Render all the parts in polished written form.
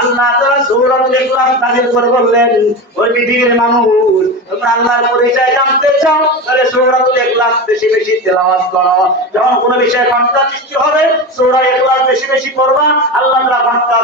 আল্লাহ তাআলা সূরাতুল ইখলাস নাযিল করে বললেন, ওই পৃথিবীর মানুষ, তোমরা আল্লাহর পরিচয় জানতে চাও তাহলে সূরাতুল ইখলাস বেশি বেশি তেলাওয়াত করো। যখন কোনো বিষয়ে কণ্ঠা সৃষ্টি হবে সূরা ইখলাস বেশি বেশি করবা, আল্লাহ তাআলা কণ্ঠা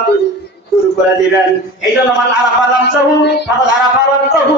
শুরু করে দিবেন। এই জন্য মান আরাফা নাফসাহু ফাকাদ আরাফা রাব্বাহু,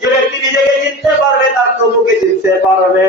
যে ব্যক্তি নিজেকে চিনতে পারবে তার প্রভুকে চিনতে পারবে।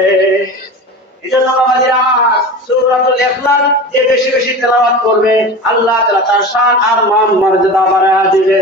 এজন্য বাবাজিরা আমার, সূরাতুল ইখলাস যে বেশি বেশি তেলাওয়াত করবে আল্লাহ তাআলা তার শান আর মান মর্যাদা বাড়ায় দিবে।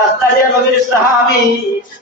রাস্তা দিয়ে নবীর সাহাবী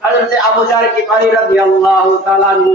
হযরত আবু জার গিফারী রাদিয়াল্লাহু তাআলা আনহু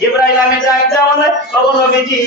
জিবরাইল আমিন যাইতে বলে, ওগো নবীজি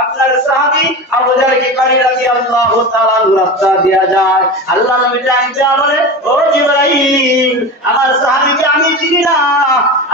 আপনার সাহাবী আবু জার গিফারী রাদিয়াল্লাহু তাআলা রাস্তা দিয়া যায়। আল্লাহ নবী যাইতে বলে, ও জিবরাইল আমার সাহাবীকে আমি চিনি না,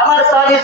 আমার সাহাবী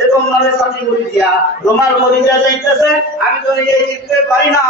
এরকম ভাবে সাথী মুড়ি দিয়া রোমাল মুড়ি দিয়া যাইতেছে, আমি তো নিজে চিনতে পারি না।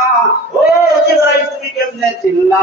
ও জিবরাইল তুমি কেমনে চিনলা?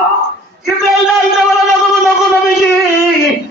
জিবরাইল যাইতে বলে, ওগো নবীজি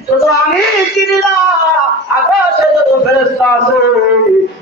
শুধু আমি চিনি না, আকাশে যত ফেরেশতা আছে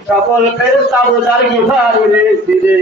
সকল ফেরেশতা আবু জার গিফারীরে চিনে।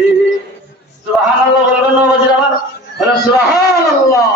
সুবহানাল্লাহ বলবেন না বাবাজিরা? বলেন সুবহানাল্লাহ।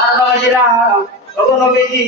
আর বাবাজিরা, ওগো নবীজি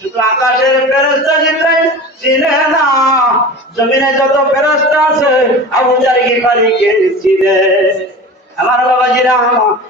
শুধু আকাশের ফেরেশতা জিবরাইল চিনে না, জমিনে যত ফেরেশতা আছে আবু জার গিফারীকে চিনে। আমার বাবাজিরা,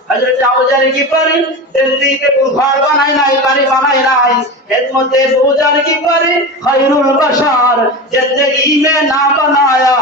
হযরত আবু জার গিফারী দিল্লিতে ঘর বানাই নাই, বাড়ি বানাই নাই, এর মধ্যে আবু জার গিফারী খায়রুল বাশার জিন্দেগি মে না বানায়া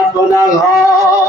আপনা ঘর।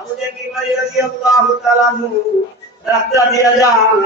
আবু জার গিফারী রাদিয়াল্লাহু তাআলা আনহু রাস্তা দিয়ে যান,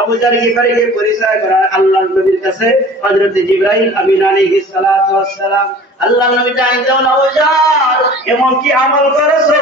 আবু জার গিফারীকে পরিচয় করার আল্লাহর নবীর কাছে হযরত জিবরাইল আমিন আলাইহিস সালাতু ওয়াস সালাম। আল্লাহর নবী জানেন, আবু জার এমন কি আমল করেছো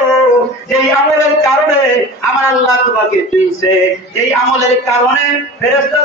যেই আমলের কারণে আমার আল্লাহ তোমাকে চিনছে, যেই আমলের কারণে ফেরেশতা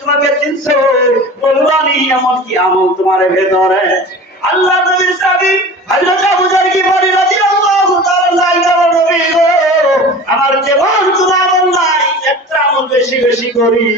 তোমাকে চিনছে, বলবানি এমন কি আমল তোমার ভেতরে? আল্লাহর নবীর সাহাবী হযরত আবু জার গিফারী রাদিয়াল্লাহু তাআলা নবী গো, আমার জীবন তোমার আমল নাই, একটা আমল বেশি বেশি করি,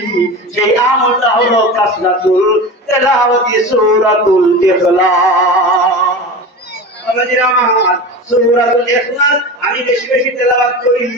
সেই আমলটা হলো কাসরাতুল তেলাওয়াতি সূরাতুল ইখলাস। বাবাজিরা আমার, সূরাতুল ইখলাস আমি বেশি বেশি তেলাওয়াত করি,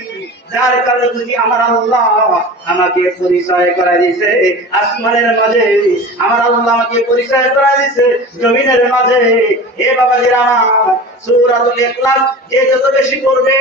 যার কারণে যদি আমার আল্লাহ আমাকে পরিচয় করায় দিয়েছে আসমানের মাঝে, আমার আল্লাহ আমাকে পরিচয় করায় দিয়েছে জমিনের মাঝে। এ বাবাজিরা আমার, সূরাতুল ইখলাস যে যত বেশি করবে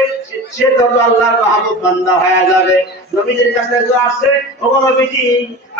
সে তত আল্লাহর মাহবুব বান্দা হয়ে যাবে। নবীজির কাছে তো আসছে, ওগো নবীজি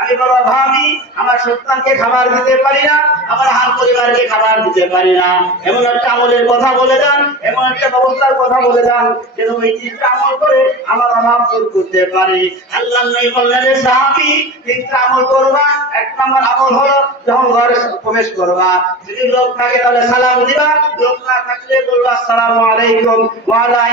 আমি বড় অভাবী, আমার সন্তানকে খাবার দিতে পারি না, আমার হার পরিবারকে খাবার দিতে পারি না, এমন একটা আমলের কথা বলে যান, এমন একটা ব্যবস্থার কথা বলে যান যেন ওই তিনটা আমল করে আমার অভাব দূর করতে পারি। আল্লাহ নবী বললেন, সাহাবী তিনটা আমল করবা। এক নম্বর আমল হলো যখন ঘরে প্রবেশ করবা, যদি লোক থাকে তাহলে সালাম দিবা, লোক না থাকলে বলবা আসসালামু আলাইকুম ওয়া আলা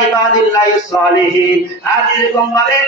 ইবাদিল্লাহিস সালিহিন। আর এরকম ভাবে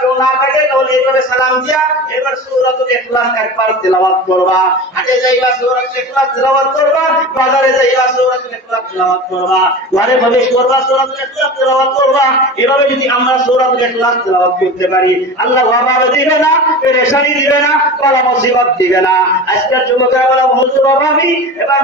কেউ না থাকে তাহলে এইভাবে সালাম দিয়া এবার সূরাতুল ইখলাস একবার তেলাওয়াত করবা। হাটে যাইবা সূরাতুল ইখলাস তেলাওয়াত করবা, বাজারে যাইবা সূরাতুল ইখলাস তেলাওয়াত করবা, ঘরে প্রবেশ করবা সূরাতুল ইখলাস তেলাওয়াত করবা। এভাবে যদি আমরা সূরাতুল ইখলাস তেলাওয়াত করতে পারি, আল্লাহ অভাব দিবে না, পেরেশানি দিবে না, কলা মুসিবত দিবে না। আজকের যুবকেরা বলে হুজুর অভাবী, এবার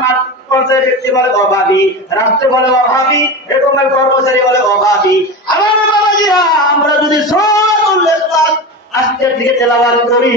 পর্যায়ে ব্যক্তি বলে অভাবী, রাষ্ট্র বলে অভাবী, এরকমের কর্মচারী বলে অভাবী। আমার বাবাজিরা, আমরা যদি সূরাতুল ইখলাস আজকের থেকে তেলাওয়াত করি,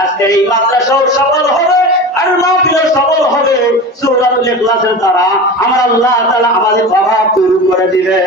আজকে এই মাদ্রাসাও সফল হবে আর মাহফিলও সফল হবে সূরাতুল ইখলাসের দ্বারা। আমার আল্লাহ তাআলা আমাদের অভাব দূর করে দিবে।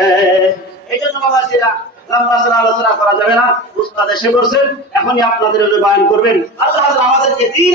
এই জন্য বাবাজিরা, লম্বা আলোচনা করা যাবে না, উস্তাদ এসে বলছেন, এখনই আপনাদের বয়ান করবেন। আল্লাহ আমাদেরকে দিন